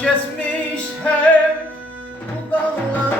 kesmiş hem bu dağlar,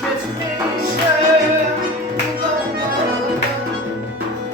kesmiş hem bu dağlar.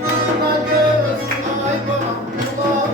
Buna göz ay bana kulaklar,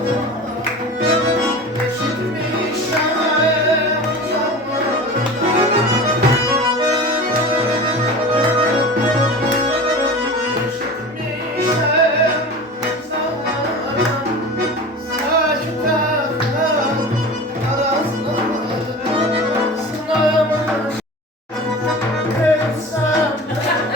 eşitmiş hem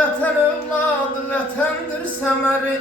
vətən övladı, vətəndir səməri.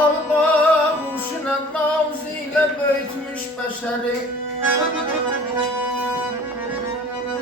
Allah quşuna naz ilə böyütmüş bəşəri.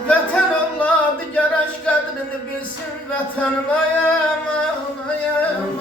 Vətən övladı gərək qədrini bilsin, vətənim ayam, ayam, ayam.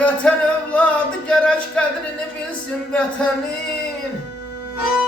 Vətən övladı gərək qədrini bilsin, vətənin.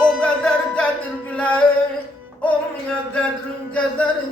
O kadar kadir bile olmuyor kadrin kaderi.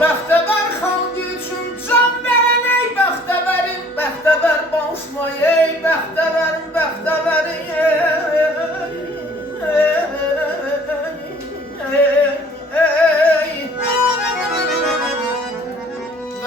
Bəxtəvər xalq üçün can veren ey bəxtəvərim, bəxtəvər bağışla ey bəxtəvərim, bəxtəvərim.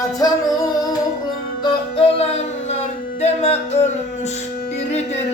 Vətən uğrunda ölenler deme ölmüş biridir.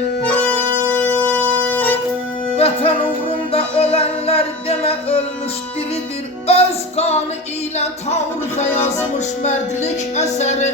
Vətən uğrunda ölenler deme ölmüş diridir. Öz kanı ile tarixə yazmış mərdlik əsəri.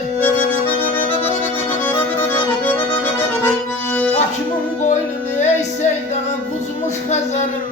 Hakimin qoynunu ey seydağa buzmuş Xəzərim.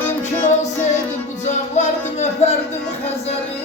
Mümkün olsaydı bucaqlardım, öperdim Xəzəri.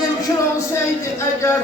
Mümkün olsaydı eğer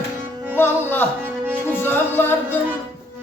vallah uzaklardım,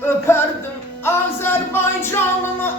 öperdim Azerbaycanımı.